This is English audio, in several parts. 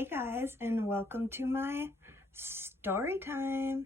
Hey guys, and welcome to my story time.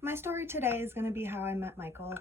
My story today is going to be how I met Michael,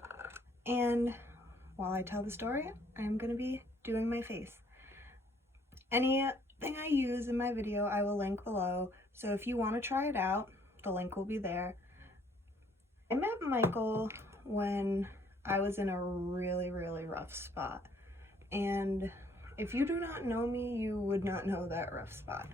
and while I tell the story, I'm going to be doing my face. Anything I use in my video I will link below, so if you want to try it out, the link will be there. I met Michael when I was in a really rough spot, and if you do not know me, you would not know that rough spot.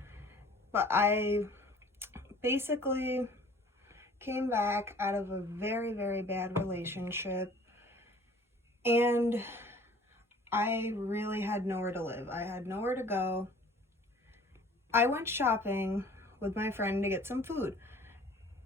But I basically came back out of a very bad relationship, and I really had nowhere to live. I had nowhere to go. I went shopping with my friend to get some food,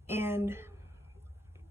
and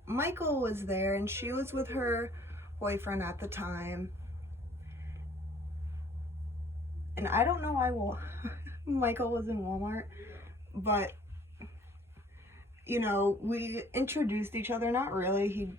Michael was there, and she was with her boyfriend at the time. And I don't know why Michael was in Walmart, but you know, we introduced each other. Not really.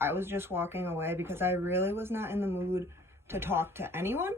I was just walking away because I really was not in the mood to talk to anyone,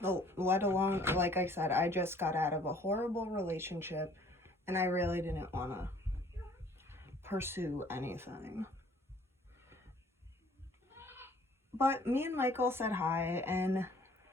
let alone, like I said, I just got out of a horrible relationship and I really didn't want to pursue anything. But me and Michael said hi, and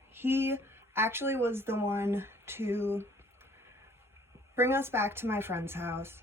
he actually was the one to bring us back to my friend's house.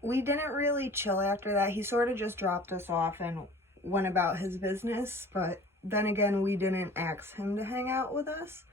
We didn't really chill after that. He sort of just dropped us off and went about his business, but then again, we didn't ask him to hang out with us,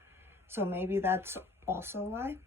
so maybe that's also why.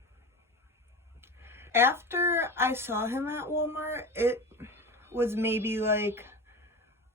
After I saw him at Walmart, it was maybe like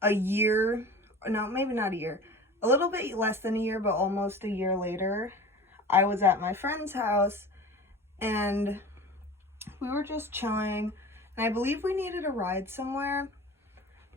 a year, no, maybe not a year, a little bit less than a year, but almost a year later, I was at my friend's house, and we were just chilling, and I believe we needed a ride somewhere.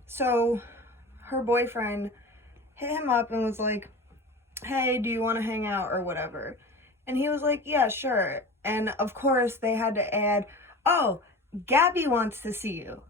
So her boyfriend hit him up and was like, hey, do you want to hang out or whatever? And he was like, yeah, sure. And of course they had to add, oh, Gabby wants to see you.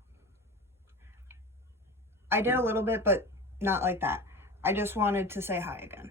I did a little bit, but not like that. I just wanted to say hi again.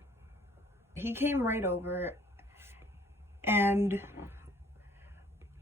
He came right over, and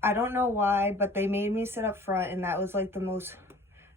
I don't know why, but they made me sit up front, and that was like the most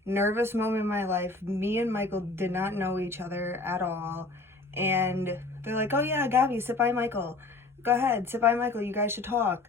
nervous moment in my life. Me and Michael did not know each other at all, and they're like, oh yeah, Gabby, sit by Michael. Go ahead, sit by Michael, you guys should talk.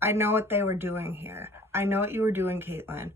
I know what they were doing here. I know what you were doing, Caitlin.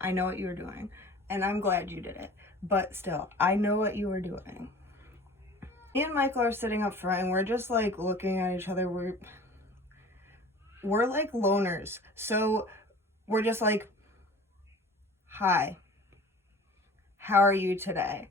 I know what you were doing, and I'm glad you did it. But still, I know what you were doing. Me and Michael are sitting up front, and we're just like looking at each other. We're like loners. So we're just like, hi, how are you today?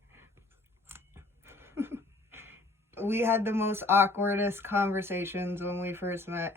We had the most awkwardest conversations when we first met.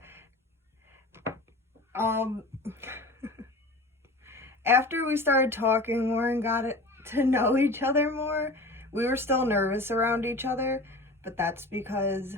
After we started talking more and got to know each other more, we were still nervous around each other, but that's because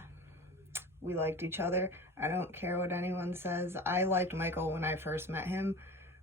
we liked each other. I don't care what anyone says. I liked Michael when I first met him,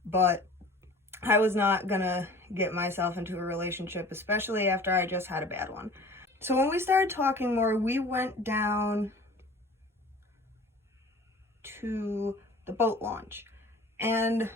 but I was not gonna get myself into a relationship, especially after I just had a bad one. So when we started talking more, we went down to the boat launch, and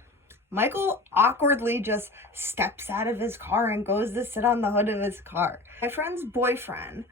Michael awkwardly just steps out of his car and goes to sit on the hood of his car. My friend's boyfriend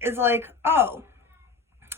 is like, oh,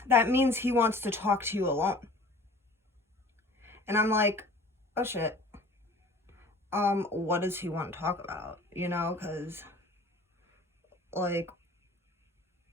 that means he wants to talk to you alone. And I'm like, oh shit. What does he want to talk about? You know, because, like,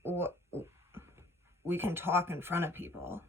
what, we can talk in front of people.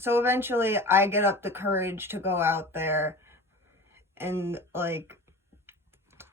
So eventually I get up the courage to go out there and, like,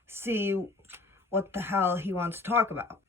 see what the hell he wants to talk about.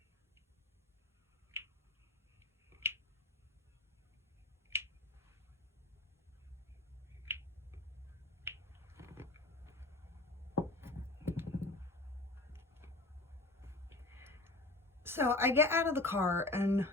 So I get out of the car and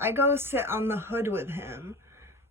I go sit on the hood with him.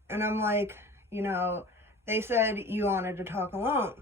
And I'm like, you know, they said you wanted to talk alone.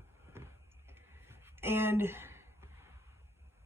And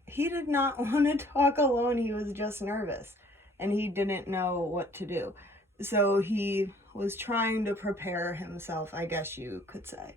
he did not want to talk alone. He was just nervous and he didn't know what to do. So he was trying to prepare himself, I guess you could say.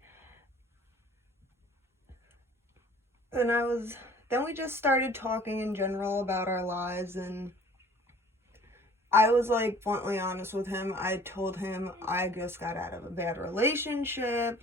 And then we just started talking in general about our lives, and I was like bluntly honest with him. I told him I just got out of a bad relationship.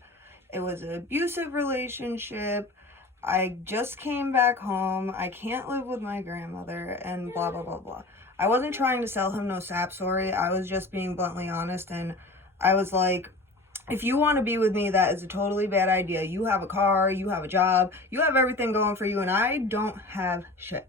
It was an abusive relationship. I just came back home. I can't live with my grandmother, and blah, blah, blah, blah. I wasn't trying to sell him no sap story. I was just being bluntly honest, and I was like, if you want to be with me, that is a totally bad idea. You have a car, you have a job, you have everything going for you, and I don't have shit.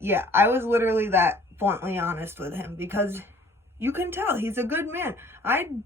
Yeah, I was literally that bluntly honest with him, because you can tell he's a good man. I'm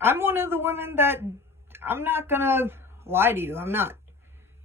one of the women that, I'm not gonna lie to you. I'm not.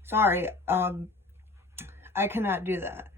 Sorry. I cannot do that.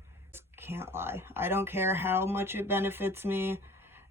Can't lie. I don't care how much it benefits me.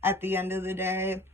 At the end of the day,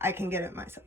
I can get it myself.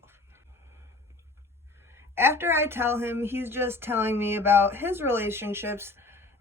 After I tell him, he's just telling me about his relationships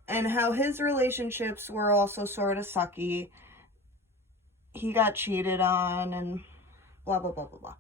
and how his relationships were also sort of sucky. He got cheated on and blah, blah, blah, blah, blah.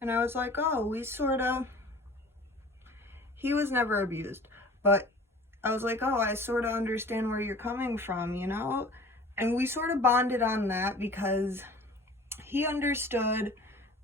And I was like, oh, he was never abused, but I was like, oh, I sort of understand where you're coming from, you know? And we sort of bonded on that, because he understood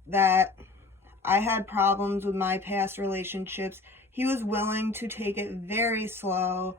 that I had problems with my past relationships. He was willing to take it very slow.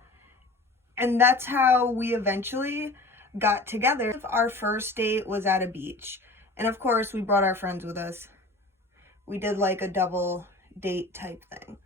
And that's how we eventually got together. Our first date was at a beach. And of course, we brought our friends with us. We did like a double date type thing.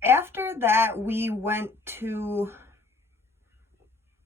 After that, we went to,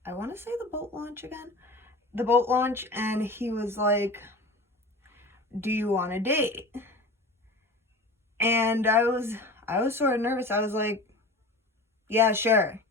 I want to say the boat launch again. The boat launch, and he was like, do you want to date? And I was sort of nervous. I was like, yeah, sure.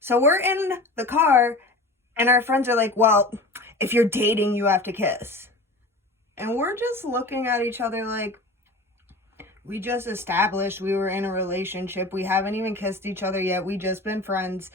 So we're in the car, and our friends are like, well, if you're dating, you have to kiss. And we're just looking at each other like, we just established we were in a relationship. We haven't even kissed each other yet. We just been friends.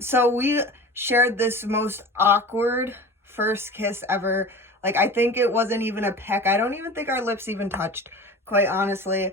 So we shared this most awkward first kiss ever. Like, I think it wasn't even a peck. I don't even think our lips even touched, quite honestly.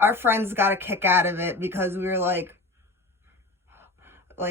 Our friends got a kick out of it because we were like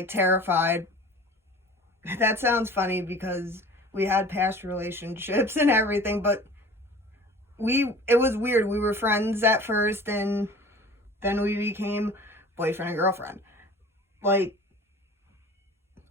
terrified. That sounds funny because we had past relationships and everything, but it was weird. We were friends at first, and then we became boyfriend and girlfriend. Like,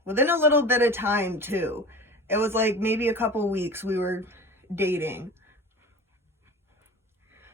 within a little bit of time, too. It was like maybe a couple weeks we were dating.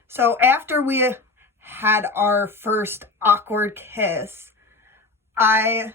So after we had our first awkward kiss, I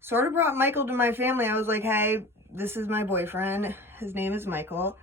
sort of brought Michael to my family. I was like, hey, this is my boyfriend. His name is Michael.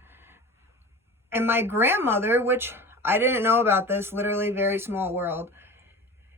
And my grandmother, which I didn't know about this, literally very small world,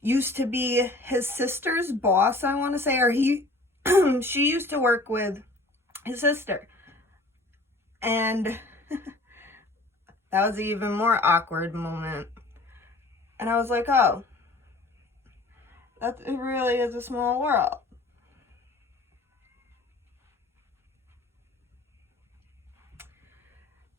used to be his sister's boss, I want to say, or she used to work with his sister. And that was an even more awkward moment. And I was like, oh, it really is a small world.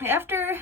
After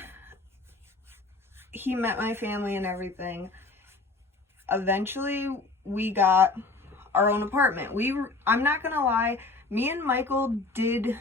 he met my family and everything, eventually we got our own apartment. I'm not gonna lie, me and Michael did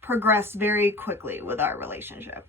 progress very quickly with our relationship.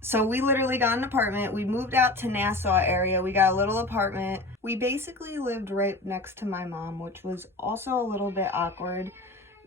So we literally got an apartment. We moved out to Nassau area. We got a little apartment. We basically lived right next to my mom, which was also a little bit awkward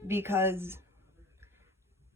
because,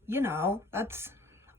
you know, that's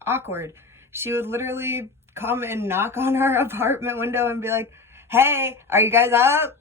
awkward. She would literally come and knock on our apartment window and be like, hey, are you guys up?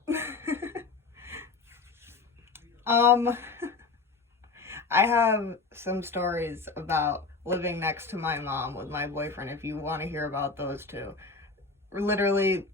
I have some stories about living next to my mom with my boyfriend if you want to hear about those too. Literally,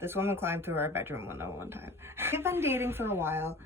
this woman climbed through our bedroom window one time. We've been dating for a while,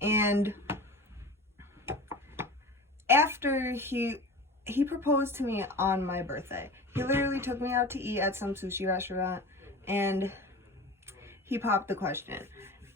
and after he proposed to me on my birthday. He literally took me out to eat at some sushi restaurant, and he popped the question.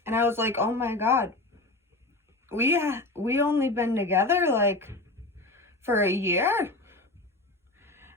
And I was like, oh my God, we only been together like for a year?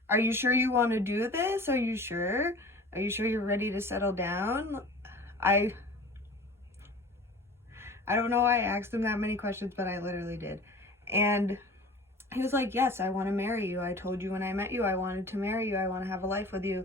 Are you sure you want to do this? Are you sure? Are you sure you're ready to settle down? I don't know why I asked him that many questions, but I literally did. And he was like, yes, I want to marry you. I told you when I met you I wanted to marry you. I want to have a life with you.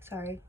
Sorry.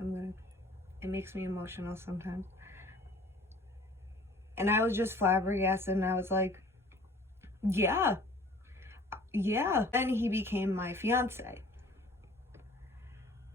It makes me emotional sometimes. And I was just flabbergasted, and I was like, yeah. And he became my fiance.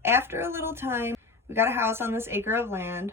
After a little time, we got a house on this acre of land.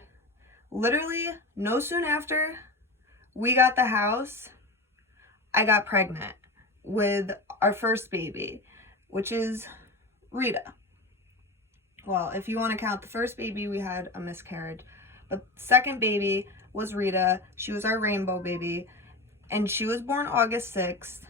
Literally, no soon after we got the house, I got pregnant with our first baby, which is Rita. Well, if you want to count the first baby, we had a miscarriage. But the second baby was Rita. She was our rainbow baby. And she was born August 6th.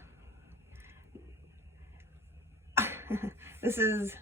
This is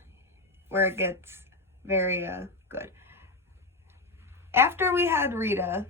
where it gets very good. After we had Rita,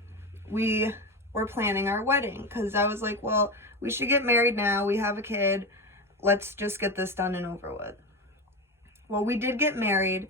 we were planning our wedding. Because I was like, well, we should get married now. We have a kid. Let's just get this done and over with. Well, we did get married.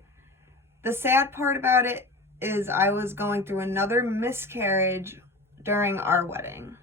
The sad part about it is I was going through another miscarriage during our wedding.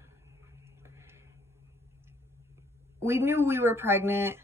We knew we were pregnant.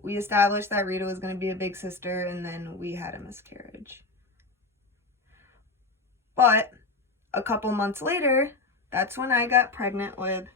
We established that Rita was going to be a big sister, and then we had a miscarriage. But a couple months later, that's when I got pregnant with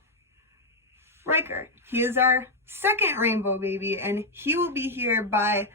Riker. He is our second rainbow baby, and he will be here by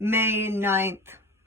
May 9th,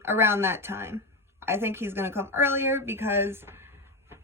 around that time. I think he's going to come earlier because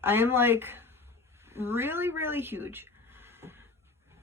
I am like really, really huge.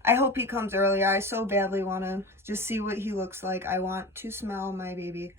I hope he comes earlier. I so badly want to just see what he looks like. I want to smell my baby.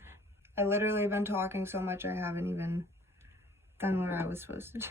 I literally have been talking so much I haven't even done what I was supposed to do.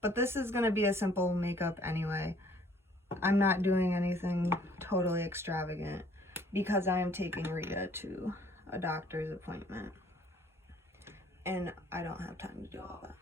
But this is going to be a simple makeup anyway. I'm not doing anything totally extravagant because I am taking Rita to a doctor's appointment. And I don't have time to do all that.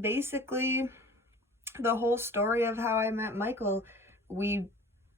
Basically, the whole story of how I met Michael. We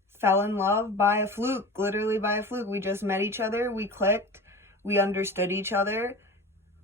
fell in love by a fluke, literally by a fluke. We just met each other, we clicked, we understood each other.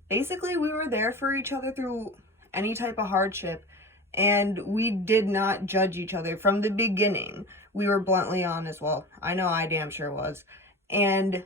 Basically, we were there for each other through any type of hardship, and we did not judge each other from the beginning. We were bluntly honest. Well, I know I damn sure was. And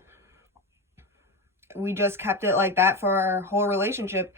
we just kept it like that for our whole relationship.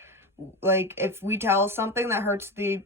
Like, if we tell something that hurts the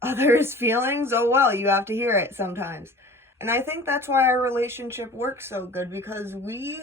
other's feelings, oh well, you have to hear it sometimes. And I think that's why our relationship works so good, because we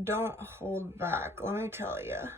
don't hold back. Let me tell you.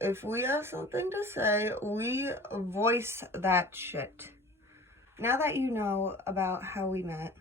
If we have something to say, we voice that shit. Now that you know about how we met,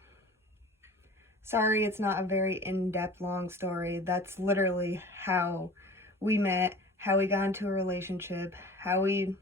sorry it's not a very in-depth long story. That's literally how we met, how we got into a relationship, how we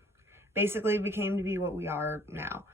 basically became to be what we are now.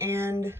And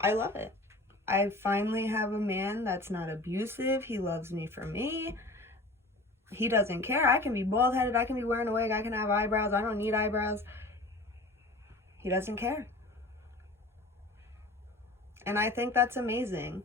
I love it. I finally have a man that's not abusive. He loves me for me. He doesn't care. I can be bald-headed. I can be wearing a wig. I can have eyebrows. I don't need eyebrows. He doesn't care. And I think that's amazing.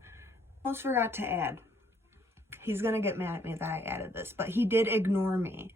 Almost forgot to add. He's going to get mad at me that I added this, but he did ignore me.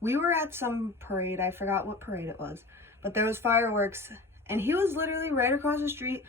We were at some parade. I forgot what parade it was, but there was fireworks, and he was literally right across the street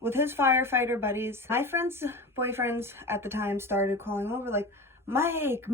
with his firefighter buddies. My friends' boyfriends at the time started calling over like, Mike,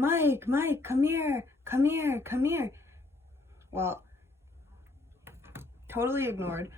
come here. Well, totally ignored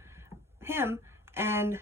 him, and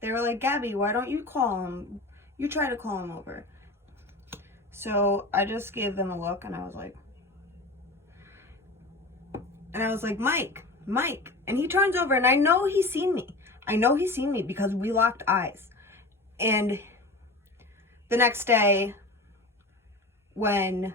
they were like, Gabby, why don't you call him? You try to call him over. So I just gave them a look, and I was like, Mike. And he turns over, and I know he's seen me. Because we locked eyes. And the next day, when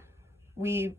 we,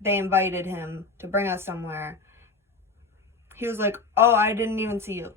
they invited him to bring us somewhere, he was like, oh, I didn't even see you.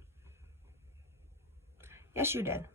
Yes, you did.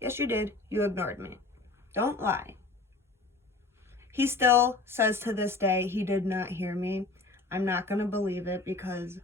Yes, you did. You ignored me. Don't lie. He still says to this day he did not hear me. I'm not going to believe it because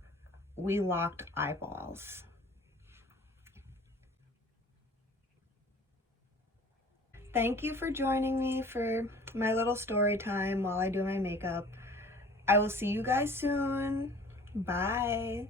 we locked eyeballs. Thank you for joining me for my little story time while I do my makeup. I will see you guys soon. Bye.